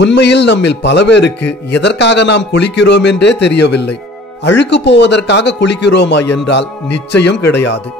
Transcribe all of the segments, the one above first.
உண்மையில் நம்மில் பல பேருக்கு எதற்காக நாம் குளிக்கிறோம் என்றே தெரியவில்லை. அழுக்கு போவதற்காக குளிக்கிறோமா என்றால் நிச்சயம் கிடையாது.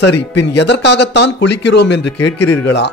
சரி, பின் எதற்காகத்தான் குளிக்கிறோம் என்று கேட்கிறீர்களா?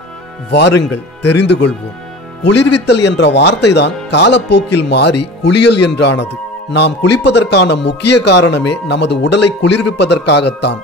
வாருங்கள் தெரிந்து கொள்வோம். குளிர்வித்தல் என்ற வார்த்தைதான் காலப்போக்கில் மாறி குளியல் என்றானது. நாம் குளிப்பதற்கான முக்கிய காரணமே நமது உடலை குளிர்விப்பதற்காகத்தான்.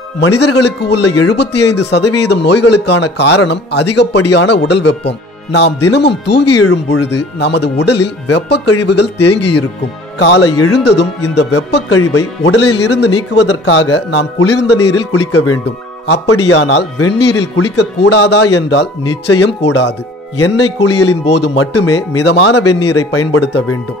மனிதர்களுக்கு உள்ள 75% நோய்களுக்கான காரணம் அதிகப்படியான உடல் வெப்பம். நாம் தினமும் தூங்கி எழும் பொழுது நமது உடலில் வெப்ப கழிவுகள் தேங்கி இருக்கும். காலை எழுந்ததும் இந்த வெப்ப கழிவை உடலில் இருந்து நீக்குவதற்காக நாம் குளிர்ந்த நீரில் குளிக்க வேண்டும். அப்படியானால் வெந்நீரில் குளிக்க கூடாதா என்றால் நிச்சயம் கூடாது. எண்ணெய் குளியலின் போது மட்டுமே மிதமான வெந்நீரை பயன்படுத்த வேண்டும்.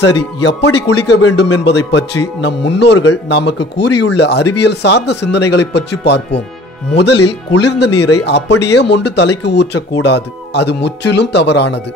சரி, எப்படி குளிக்க வேண்டும் என்பதை பற்றி நம் முன்னோர்கள் நமக்கு கூறியுள்ள அறிவியல் சார்ந்த சிந்தனைகளை பற்றி பார்ப்போம். முதலில் குளிர்ந்த நீரை அப்படியே மொண்டு தலைக்கு ஊற்றக்கூடாது. அது முற்றிலும் தவறானது.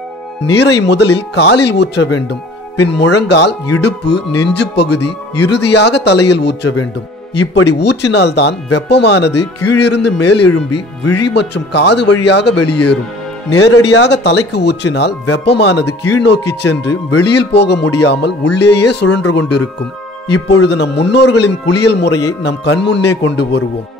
நீரை முதலில் காலில் ஊற்ற வேண்டும். பின் முழங்கால், இடுப்பு, நெஞ்சு பகுதி, இறுதியாக தலையில் ஊற்ற வேண்டும். இப்படி ஊற்றினால்தான் வெப்பமானது கீழிருந்து மேல் எழும்பி விழி மற்றும் காது வழியாக வெளியேறும். நேரடியாக தலைக்கு ஊற்றினால் வெப்பமானது கீழ்நோக்கி சென்று வெளியில் போக முடியாமல் உள்ளேயே சுழன்று கொண்டிருக்கும். இப்பொழுது நம் முன்னோர்களின் குளியல் முறையை நம் கண்முன்னே கொண்டு வருவோம்.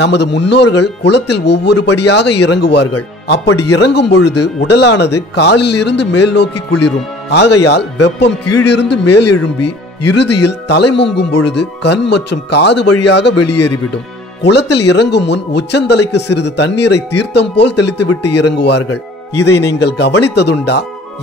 நமது முன்னோர்கள் குளத்தில் ஒவ்வொரு படியாக இறங்குவார்கள். அப்படி இறங்கும் பொழுது உடலானது காலில் இருந்து மேல் நோக்கி குளிரும். ஆகையால் வெப்பம் கீழிருந்து மேல் எழும்பி இறுதியில் தலை முங்கும் பொழுது கண் மற்றும் காது வழியாக வெளியேறிவிடும். குளத்தில் இறங்கும் முன் உச்சந்தலைக்கு சிறிது தண்ணீரை தீர்த்தம் போல் தெளித்துவிட்டு இறங்குவார்கள். இதை நீங்கள் கவனித்ததுண்டா?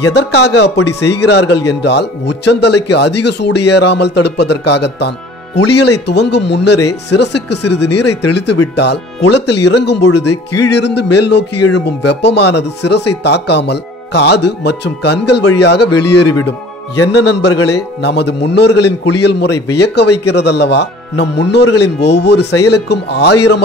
எதற்காக அப்படி செய்கிறார்கள் என்றால் உச்சந்தலைக்கு அதிக சூடு ஏறாமல் தடுப்பதற்காகத்தான். குளியலை துவங்கும் முன்னரே சிரசுக்கு சிறிது நீரை தெளித்து விட்டால் குளத்தில் இறங்கும் பொழுது கீழிருந்து மேல் நோக்கி எழும்பும் வெப்பமானது சிரசை தாக்காமல் காது மற்றும் கண்கள் வழியாக வெளியேறிவிடும். என்ன நண்பர்களே, நமது முன்னோர்களின் குளியல் முறை வியக்க வைக்கிறதல்லவா? நம் முன்னோர்களின் ஒவ்வொரு செயலுக்கும் 1000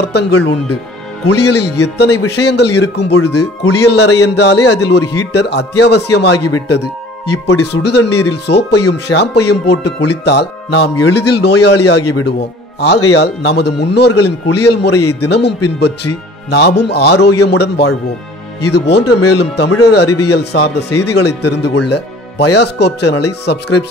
அர்த்தங்கள் உண்டு. குளியலில் எத்தனை விஷயங்கள் இருக்கும் பொழுது குளியல் அறை என்றாலே அதில் ஒரு ஹீட்டர் அத்தியாவசியமாகிவிட்டது. இப்படி சுடுதண்ணீரில் சோப்பையும் ஷாம்பையும் போட்டு குளித்தால் நாம் எளிதில் நோயாளியாகி விடுவோம். ஆகையால் நமது முன்னோர்களின் குளியல் முறையை தினமும் பின்பற்றி நாமும் ஆரோக்கியமுடன் வாழ்வோம். இது போன்ற மேலும் தமிழர் அறிவியல் சார்ந்த செய்திகளை தெரிந்து கொள்ள பயாஸ்கோப் சேனலை சப்ஸ்கிரைப்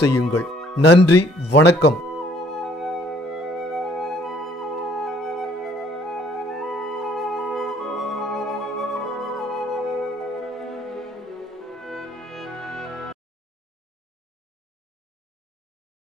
செய்யுங்கள். நன்றி, வணக்கம்.